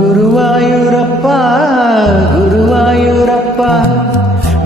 குருவாயூரப்பா குருவாயூரப்பா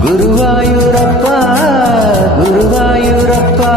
குருவாயூரப்பா குருவாயூரப்பா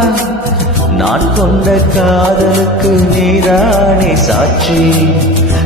நான் கொண்ட காதலுக்கு நீதானே சாட்சி.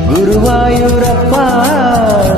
குருவாயூரப்பா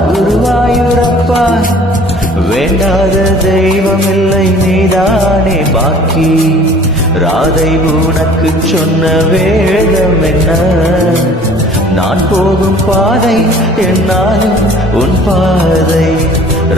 குருவாயூரப்பா வேண்டாத தெய்வம் இல்லை நீதானே பாக்கி. ராதை உனக்கு சொன்ன வேதம் என்ன? நான் போகும் பாதை என்னாலும் உன் பாதை.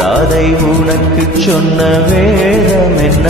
ராதை உனக்கு சொன்ன வேதம் என்ன?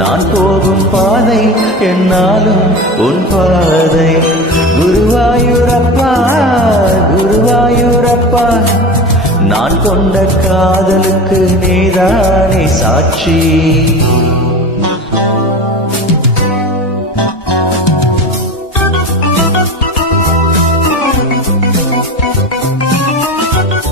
நான் போகும் பாதை என்னாலும் உன் பாதை. குருவாயூரப்பா குருவாயூரப்பா நான் கொண்ட காதலுக்கு நீதானே சாட்சி.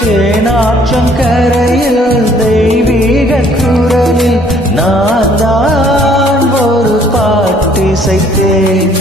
தேனாற்றம் கரையில் தெய்வீக குரலில் நான் தான் ஒரு பாட்டிசைத்தேன்.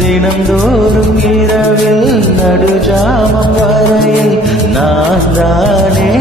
தினந்தோறும் இரவில் நடுஜாமம் வரையில் நான் தானே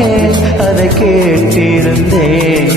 அதை கேட்டிருந்தேன்.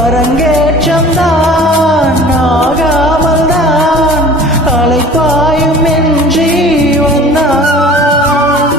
அரங்கேற்றம் தான் ஆகாமல் தான் அலைப்பாயும் என் ஜீவன் தான்.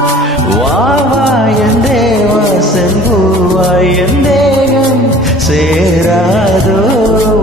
வாவா என் தேவா செம்பூவாய் என் தேகம் சேராதோ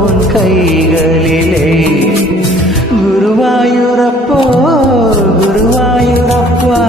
உன் கைகளிலே. குருவாயூரப்போ குருவாயூரப்பா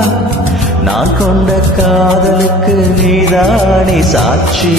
நான் கொண்ட காதலுக்கு நீதானே சாட்சி.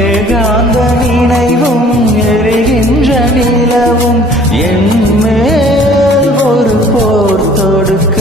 ஏகாந்த நினைவும் எரிகின்ற நிலவும் என் மேல் ஒரு போர் தொடுக்க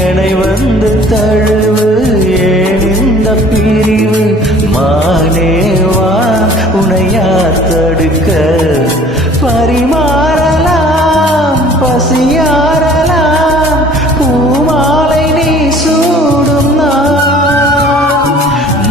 என்னை வந்து தழுவு. ஏன் இந்த பிரிவு மானேவா உனையா தடுக்க? பரிமாறலாம் பசியாறலாம் பூமாலை நீ சூடும் நான்.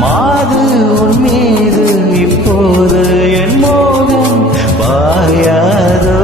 மாது உன் மீது இப்போது என் மோகம் பாயாதோ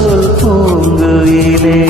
சொல் பூங்குயிலே.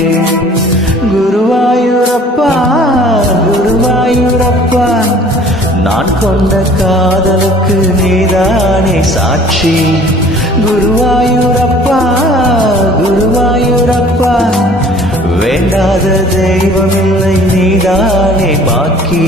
குருவாயூரப்பா குருவாயூரப்பா நான் கொண்ட காதலுக்கு நீதானே சாட்சி. குருவாயூரப்பா குருவாயூரப்பா வேண்டாத தெய்வமில்லை நீதானே பாக்கி.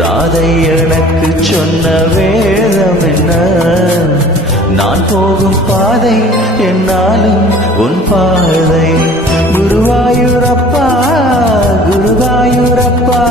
ராதை எனக்கு சொன்ன வேதம் என்ன? நான் போகும் பாதை என்னாலும் உன் பாதை. குருவாயூரப்பா குருவாயூரப்பா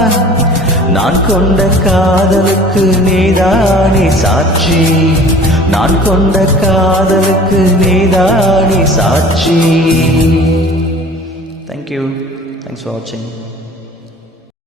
நான் கொண்ட காதலுக்கு நீதானே சாட்சி. நான் கொண்ட காதலுக்கு நீதானே சாட்சி. Thank you. Thanks for watching.